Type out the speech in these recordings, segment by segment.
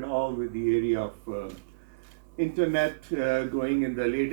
all with the area of internet going in the late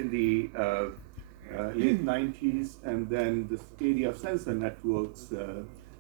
90s, and then this area of sensor networks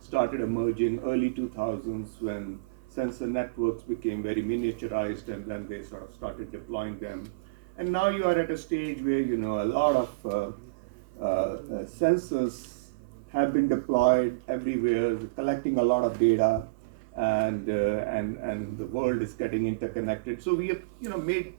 started emerging early 2000s when sensor networks became very miniaturized, and then they sort of started deploying them. And now you are at a stage where a lot of sensors have been deployed everywhere, collecting a lot of data, and the world is getting interconnected. So we have made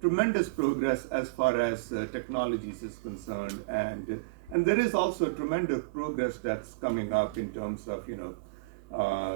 tremendous progress as far as technologies is concerned, and there is also tremendous progress that's coming up in terms of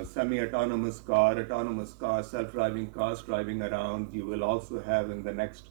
semi-autonomous car, self-driving cars driving around. You will also have in the next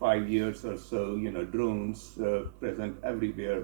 5 years or so, drones present everywhere.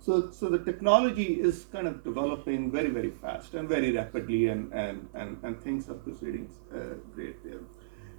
So the technology is kind of developing very, very fast and very rapidly, and things are proceeding great there.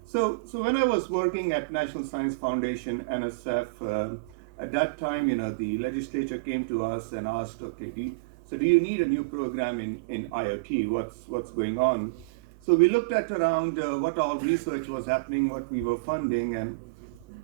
So when I was working at National Science Foundation, NSF, at that time, the legislature came to us and asked, okay, do you need a new program in IoT? What's going on? So we looked at around what all research was happening, what we were funding,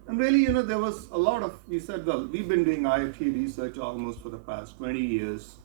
and really, there was a lot of, we said, well, we've been doing IoT research almost for the past 20 years,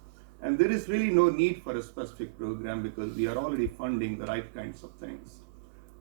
and there is really no need for a specific program because we are already funding the right kinds of things.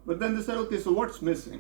But then they said, okay, so what's missing?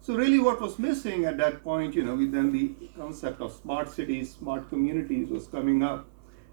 So really what was missing at that point, then the concept of smart cities, smart communities was coming up.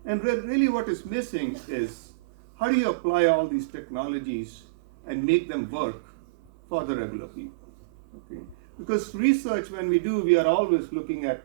And really what is missing is how do you apply all these technologies and make them work for the regular people, okay? Because research, when we do, we are always looking at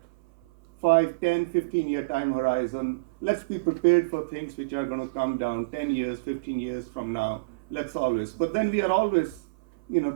5, 10, 15-year time horizon. Let's be prepared for things which are going to come down 10 years, 15 years from now. But then we are always,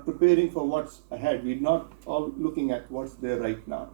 preparing for what's ahead. We're not all looking at what's there right now.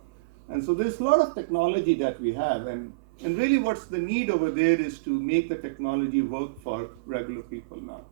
And so there's a lot of technology that we have, and really what's the need over there is to make the technology work for regular people now.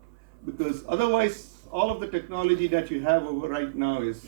Because otherwise, all of the technology that you have over right now is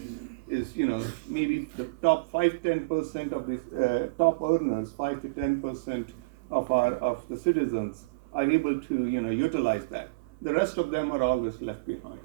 maybe the top 5-10% of the top earners, 5 to 10% of the citizens are able to utilize that. The rest of them are always left behind.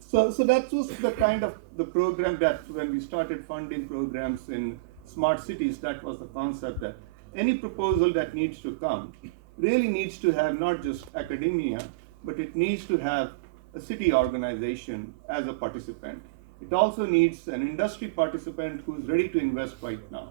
So that was the kind of the program that when we started funding programs in smart cities, that was the concept that any proposal that needs to come really needs to have not just academia, but it needs to have a city organization as a participant. It also needs an industry participant who's ready to invest right now.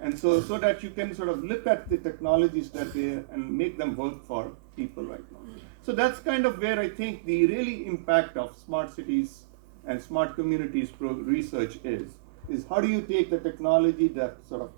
And so that you can sort of look at the technologies that they and make them work for people right now. So that's kind of where I think the really impact of smart cities and smart communities research is how do you take the technology that sort of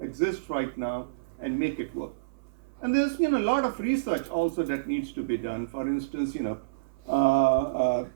exists right now and make it work. And there's a lot of research also that needs to be done. For instance,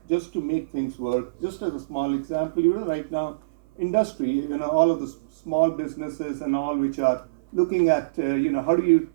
just to make things work. Just as a small example, right now, industry, all of the small businesses and all which are looking at, how do you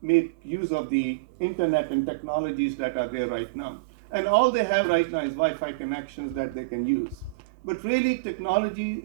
make use of the internet and technologies that are there right now. And all they have right now is Wi-Fi connections that they can use. But really technology,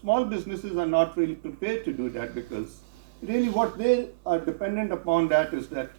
small businesses are not really prepared to do that, because really what they are dependent upon that is that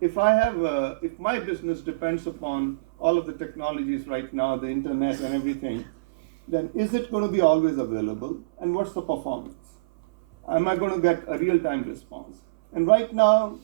if my business depends upon all of the technologies right now, the internet and everything, then is it going to be always available? And what's the performance? Am I going to get a real-time response? And right now,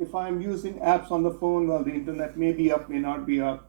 if I'm using apps on the phone, well, the internet may be up, may not be up.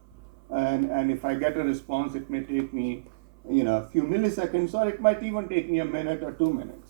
And if I get a response, it may take me, a few milliseconds, or it might even take me a minute or 2 minutes.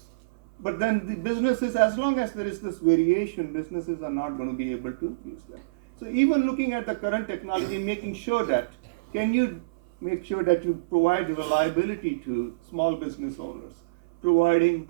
But then the businesses, as long as there is this variation, businesses are not going to be able to use that. So even looking at the current technology, making sure that, can you make sure that you provide reliability to small business owners, providing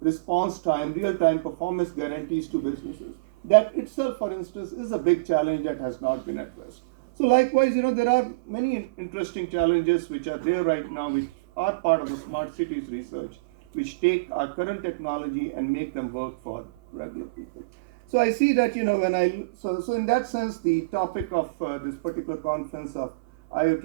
response time, real-time performance guarantees to businesses. That itself, for instance, is a big challenge that has not been addressed. So likewise, there are many interesting challenges which are there right now, which are part of the smart cities research, which take our current technology and make them work for regular people. So I see that, so in that sense, the topic of this particular conference of IoT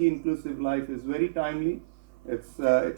Inclusive Life is very timely. It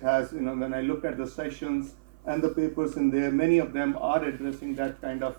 has, when I look at the sessions and the papers in there, many of them are addressing that kind of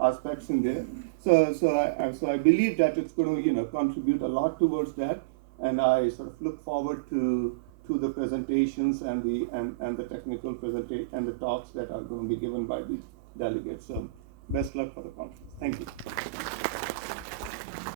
aspects in there. So I believe that it's going to contribute a lot towards that. and I sort of look forward to the presentations and the technical presentation and the talks that are going to be given by the delegates. So best luck for the conference. Thank you.